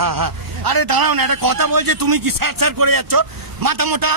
হ্যাঁ হ্যাঁ। আরে দাঁড়াও না, একটা কথা বলছে, তুমি কি স্যার স্যার করে যাচ্ছ? মাথা মোটা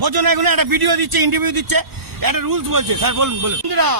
বোঝো না এগুলো? একটা ভিডিও দিচ্ছে, ইন্টারভিউ দিচ্ছে, একটা রুলস বলছে। স্যার বলুন বলুন। বন্ধুরা,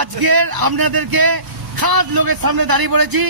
আজকের আপনাদেরকে খাস লোকের সামনে দাঁড়িয়ে পড়েছি।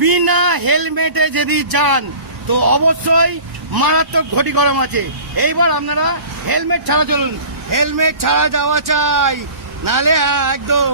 বিনা হেলমেটে যদি যান তো অবশ্যই মারাত্মক ঘটি গরম আছে। এইবার আপনারা হেলমেট ছাড়া চলুন, হেলমেট ছাড়া যাওয়া চাই, নাহলে একদম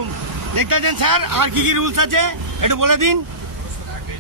দেখতে পাচ্ছেন। স্যার আর কি কি রুলস আছে একটু বলে দিন।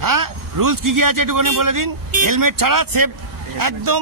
হ্যাঁ, রুলস কি কি আছে একটুখানি বলে দিন। হেলমেট ছাড়া সেফ একদম।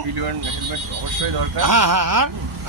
হেলমেট অবশ্যই দরকার। হ্যাঁ হ্যাঁ হ্যাঁ।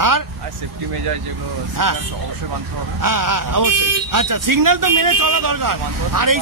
আর সেফটি মেজার যেগুলো হ্যাঁ অবশ্যই মানতে হবে। হ্যাঁ হ্যাঁ অবশ্যই। আচ্ছা, সিগন্যাল তো মেনে চলা দরকার। আর এই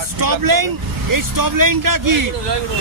স্টপ লাইনটা কি?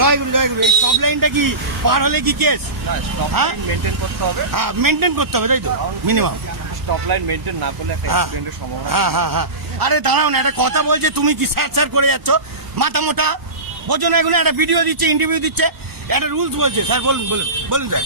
জয়গুরু জয়গুরু। এই স্টপ লাইনটা কি পার হলে কি কেস? হ্যাঁ, মেনটেন করতে হবে। হ্যাঁ, মেনটেন করতে হবে, তাই তো মিনিমাম। স্টপ লাইন মেনটেন না করলে একটা অ্যাক্সিডেন্টের সম্ভাবনা। হ্যাঁ হ্যাঁ হ্যাঁ। আরে দাঁড়াও না, একটা কথা বলছে, তুমি কি স্যার স্যার করে যাচ্ছ? মাথা মোটা বোঝো না এগুলো? একটা ভিডিও দিচ্ছে, ইন্টারভিউ দিচ্ছে, একটা রুলস বলছে। স্যার বলুন বলুন বলুন স্যার।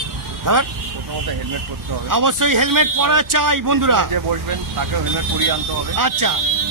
আবার প্রথমত হেলমেট পরতে হবে। অবশ্যই হেলমেট পরা চাই বন্ধুরা। যে বসবেন তাকেও হেলমেট পরিয়ে আনতে হবে। আচ্ছা,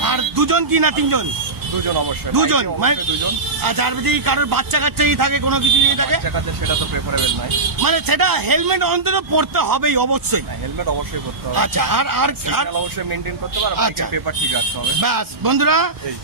আর দুজন কি না তিনজন? দুজন অবশ্যই। দুজন মানে দুজন। আচ্ছা, আর যদি কারোর বাচ্চা কাচ্চা থাকে, কোনো কিছু যদি থাকে, সেটা তো প্রেফারেবল নাই। মানে সেটা হেলমেট অন্তত পড়তে হবেই অবশ্যই। হেলমেট অবশ্যই পরতে হবে। আচ্ছা, আর আর অবশ্যই মেনটেন করতে হবে। আচ্ছা, পেপার ঠিক রাখতে হবে। ব্যাস বন্ধুরা,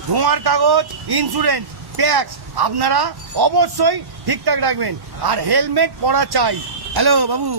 ধোঁয়ার কাগজ, ইন্স্যুরেন্স, ট্যাক্স আপনারা অবশ্যই ঠিকঠাক রাখবেন। আর হেলমেট পরা চাই। হ্যালো বাবু,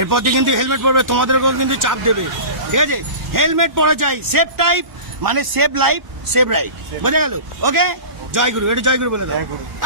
এরপর দিয়ে কিন্তু হেলমেট পরবে, তোমাদেরকেও কিন্তু চাপ দেবে, ঠিক আছে? হেলমেট পরা চাই। সেফ টাইপ মানে সেভ লাইফ, সেভ রাইট। বোঝা গেল? ওকে, জয়গুরু। এটা জয়গুরু বলে দাও।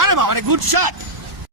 আরে বাবা, গুড শট।